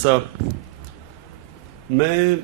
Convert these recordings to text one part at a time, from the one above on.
صاحب، میں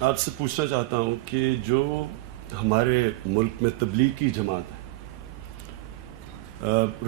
آپ سے پوچھنا چاہتا ہوں کہ جو ہمارے ملک میں تبلیغ کی جماعت ہے،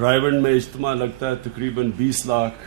رائے گنج میں اجتماع لگتا ہے، تقریباً 20 لاکھ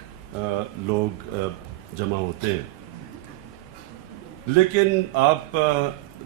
لوگ جمع ہوتے ہیں، لیکن آپ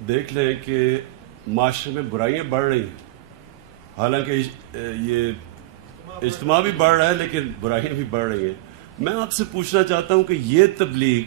دیکھ لیں کہ معاشرے میں برائیاں بڑھ رہی ہیں. حالانکہ یہ اجتماع بھی بڑھ رہا ہے لیکن برائیاں بھی بڑھ رہی ہیں. میں آپ سے پوچھنا چاہتا ہوں کہ یہ تبلیغ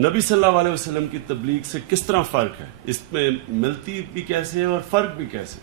نبی صلی اللہ علیہ وسلم کی تبلیغ سے کس طرح فرق ہے؟ اس میں ملتی بھی کیسے ہے اور فرق بھی کیسے؟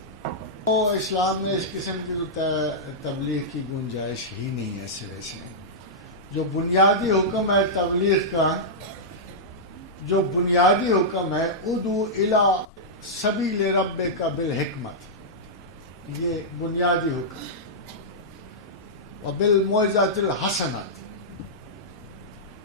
اسلام نے اس قسم کی تبلیغ کی گنجائش ہی نہیں ہے. سرے سے جو بنیادی حکم ہے تبلیغ کا، جو بنیادی حکم ہے ادعو الی سبیل ربک بالحکمت، یہ بنیادی حکم، وبالموعظۃ الحسنۃ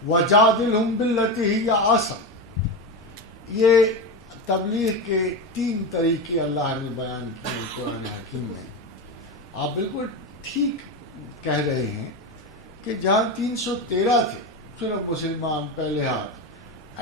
وجادلہم باللتی ہی احسن. یہ تبلیغ کے 3 طریقے اللہ نے بیان کیے قرآن حکیم میں. آپ بالکل ٹھیک کہہ رہے ہیں کہ جہاں 313 تھے صرف مسلمان پہلے ہاتھ،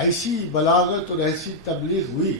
ایسی بلاغت اور ایسی تبلیغ ہوئی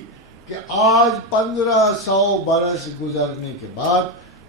کہ آج 1500 برس گزرنے کے بعد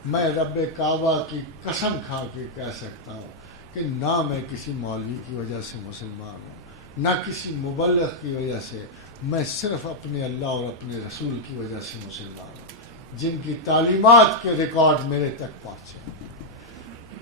میں رب کعبہ کی قسم کھا کے کہہ سکتا ہوں کہ نہ میں کسی مولوی کی وجہ سے مسلمان ہوں، نہ کسی مبلغ کی وجہ سے، میں صرف اپنے اللہ اور اپنے رسول کی وجہ سے مسلمان ہوں، جن کی تعلیمات کے ریکارڈ میرے تک پہنچے.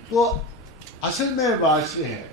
تو اصل میں بات یہ ہے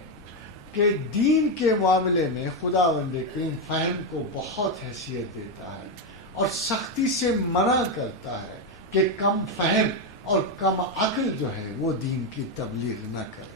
کہ دین کے معاملے میں خداوند کریم فہم کو بہت حیثیت دیتا ہے اور سختی سے منع کرتا ہے کہ کم فہم اور کم عقل جو ہے وہ دین کی تبلیغ نہ کرے.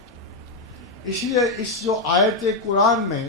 اس لیے اس جو آیت قرآن میں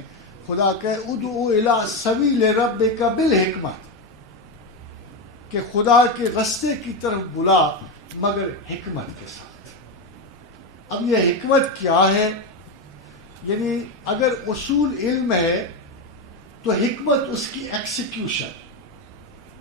خدا کہ ادعو الی سبیل ربک بالحکمت، کہ خدا کے رستے کی طرف بلا مگر حکمت کے ساتھ. اب یہ حکمت کیا ہے؟ یعنی اگر اصول علم ہے تو حکمت اس کی execution.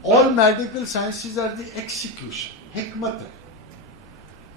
all medical sciences are the execution. حکمت ہے.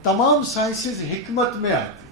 تمام سائنسز حکمت میں آتی ہیں.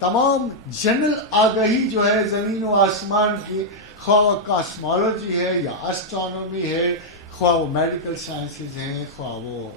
تمام جنرل آگہی جو ہے زمین و آسمان کی، خواہ وہ کاسمالوجی ہے یا اسٹرانومی ہے، خواہ وہ میڈیکل سائنسز ہیں، خواہ وہ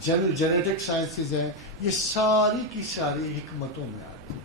جنرل جینیٹک سائنسز ہیں، یہ ساری کی ساری حکمتوں میں آتی ہیں.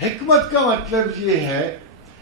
حکمت کا مطلب یہ ہے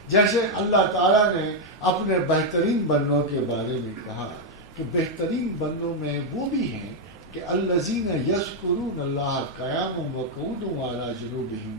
جیسے اللہ تعالیٰ نے اپنے بہترین بندوں کے بارے میں کہا کہ بہترین بندوں میں وہ بھی ہیں کہ الذین یذکرون اللہ قیاما وقعودا وعلی جنوبہم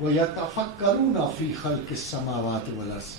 ویتفکرون فی خلق السماوات والارض،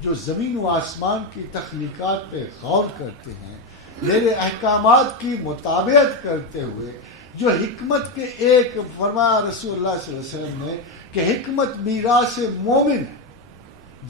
جو زمین و آسمان کی تخلیقات پہ غور کرتے ہیں، میرے احکامات کی مطابقت کرتے ہوئے، جو حکمت کے ایک فرمایا رسول اللہ صلی اللہ علیہ وسلم نے کہ حکمت میراث مومن ہے،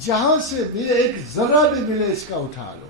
جہاں سے ملے ایک ذرہ بھی ملے اس کا اٹھا لو.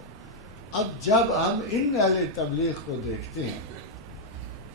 اب جب ہم ان اہل تبلیغ کو دیکھتے ہیں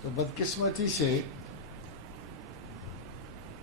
تو بدقسمتی سے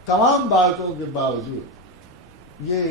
تمام باتوں کے باوجود یہ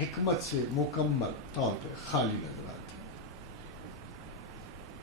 حکمت سے مکمل طور پہ خالی نظر آتے ہیں.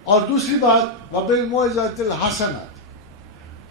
اور دوسری بات وبالموعظۃ الحسنۃ،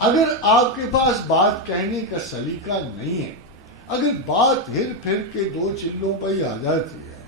اگر آپ کے پاس بات کہنے کا سلیقہ نہیں ہے، اگر بات ہر پھر کے 2 چلوں پہ ہی آ جاتی ہے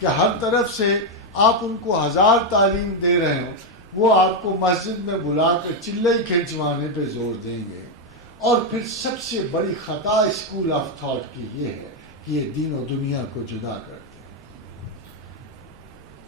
کہ ہر طرف سے آپ ان کو 1000 تعلیم دے رہے ہوں، وہ آپ کو مسجد میں بلا کے چلے ہی کھنچوانے پہ زور دیں گے. اور پھر سب سے بڑی خطا اسکول آف تھاٹ کی یہ ہے کہ یہ دین و دنیا کو جدا کرتے ہیں.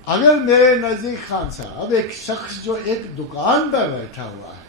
اگر میرے نزدیک خان صاحب ایک شخص جو ایک دکان پہ بیٹھا ہوا ہے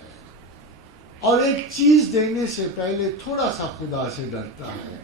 اور ایک چیز دینے سے پہلے تھوڑا سا خدا سے ڈرتا ہے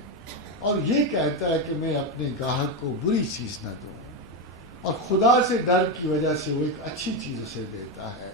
اور یہ کہتا ہے کہ میں اپنے گاہک کو بری چیز نہ دوں، اور خدا سے ڈر کی وجہ سے وہ ایک اچھی چیز اسے دیتا ہے،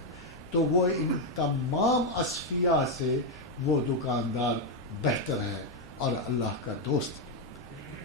تو وہ ان تمام اصفیاء سے وہ دکاندار بہتر ہے اور اللہ کا دوست.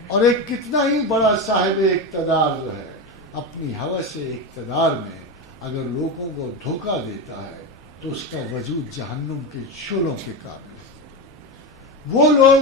اور ایک کتنا ہی بڑا صاحب اقتدار جو ہے اپنی ہوس اقتدار میں اگر لوگوں کو دھوکہ دیتا ہے تو اس کا وجود جہنم کے شعلوں کے قابل ہے. وہ لوگ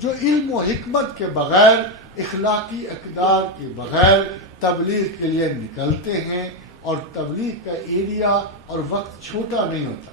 جو علم و حکمت کے بغیر، اخلاقی اقدار کے بغیر تبلیغ کے لیے نکلتے ہیں، اور تبلیغ کا ایریا اور وقت چھوٹا نہیں ہوتا.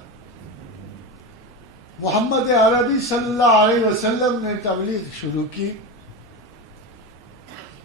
محمد عربی صلی اللہ علیہ وسلم نے تبلیغ شروع کی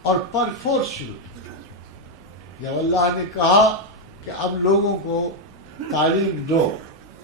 اور پر فورس شروع کیا. جب اللہ نے کہا کہ اب لوگوں کو تعلیم دو،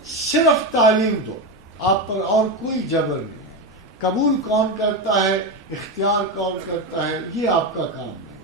صرف تعلیم دو، آپ پر اور کوئی جبر نہیں ہے. قبول کون کرتا ہے، اختیار کون کرتا ہے، یہ آپ کا کام نہیں.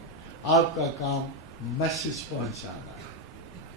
آپ کا کام میسج پہنچانا ہے.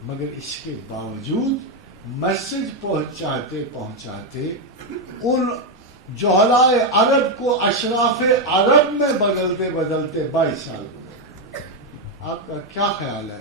مگر اس کے باوجود میسج پہنچاتے پہنچاتے ان جوہلائے عرب کو اشراف عرب میں بدلتے بدلتے 22 سال گزرے. آپ کا کیا خیال ہے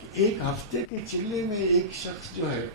کہ ایک ہفتے کے چلے میں ایک شخص جو ہے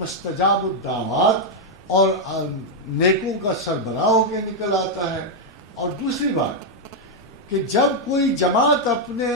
مستجاب الدعوات اور نیکوں کا سربراہ ہو کے نکل آتا ہے؟ اور دوسری بات کہ جب کوئی جماعت اپنے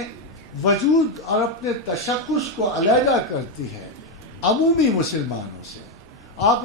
وجود اور اپنے تشخص کو علیحدہ کرتی ہے عمومی مسلمانوں سے، آپ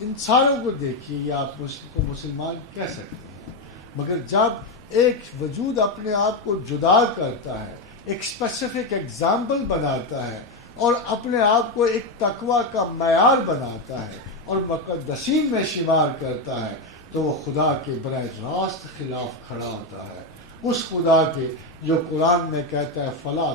ان ساروں کو دیکھیے، یا آپ اس کو مسلمان کہہ سکتے ہیں، مگر جب ایک وجود اپنے آپ کو جدا کرتا ہے، ایک اسپیسیفک ایگزامپل بناتا ہے اور اپنے آپ کو ایک تقوی کا معیار بناتا ہے اور مقدسین میں شمار کرتا ہے، تو وہ خدا کے براہ راست خلاف کھڑا ہوتا ہے. اس خدا کے جو قرآن میں کہتا ہے فَلَا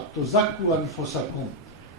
تُزَكُّوا أَنفُسَكُمْ،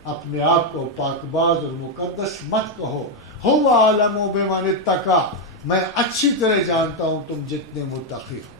اپنے آپ کو پاکباز اور مقدس مت کہو. هُوَ أَعْلَمُ بِمَنِ اتَّقَىٰ، میں اچھی طرح جانتا ہوں تم جتنے متقی ہو.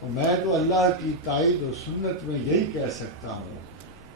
اور میں تو اللہ کی تائید اور سنت میں یہی کہہ سکتا ہوں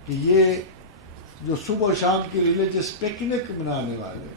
کہ یہ جو صبح و شام کی ریلیجس پکنک منانے والے،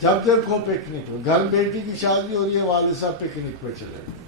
جب دیکھو پکنک ہو، گھر بیٹی کی شادی ہو رہی ہے، والد صاحب پکنک پہ چلے گئے،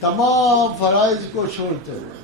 تمام فرائض کو چھوڑتے ہوئے،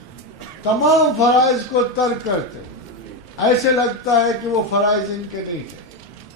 تمام فرائض کو ترک کرتے ہوئے. ایسے لگتا ہے کہ وہ فرائض ان کے نہیں تھے،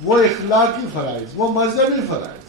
وہ اخلاقی فرائض، وہ مذہبی فرائض.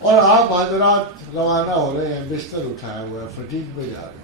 اور آپ حضرات روانہ ہو رہے ہیں، بستر اٹھایا ہوا ہے، فٹیگ پہ جا رہے ہیں.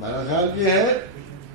میرا خیال یہ ہے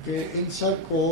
کہ ان سب کو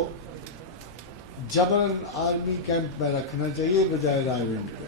جبرن آرمی کیمپ میں رکھنا چاہیے بجائے رائمنڈ کے.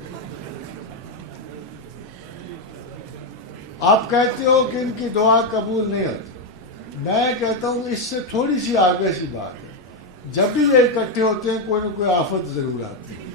آپ کہتے ہو کہ ان کی دعا قبول نہیں ہوتی، میں کہتا ہوں اس سے تھوڑی سی آگے سی بات ہے. جب بھی یہ اکٹھے ہوتے ہیں کوئی نہ کوئی آفت ضرور آتی ہے.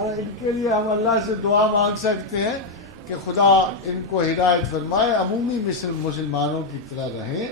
ان کے لیے ہم اللہ سے دعا مانگ سکتے ہیں کہ خدا ان کو ہدایت فرمائے، عمومی مسلمانوں کی طرح رہیں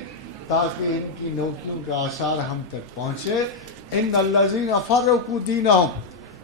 تاکہ ان کی نوکیوں کے آثار ہم تک پہنچے. ان الذین فرقوا دینہم،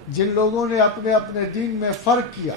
جن لوگوں نے اپنے اپنے دین میں فرق کیا،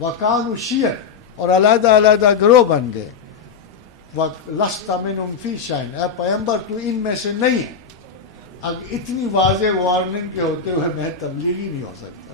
وکانوا شیعا، اور علیحدہ علیحدہ گروہ بن گئے. لست منہم فی شیء، اے پیغمبر تو ان میں سے نہیں ہے. اب اتنی واضح وارننگ کے ہوتے ہوئے میں تبلیغی نہیں ہو سکتا.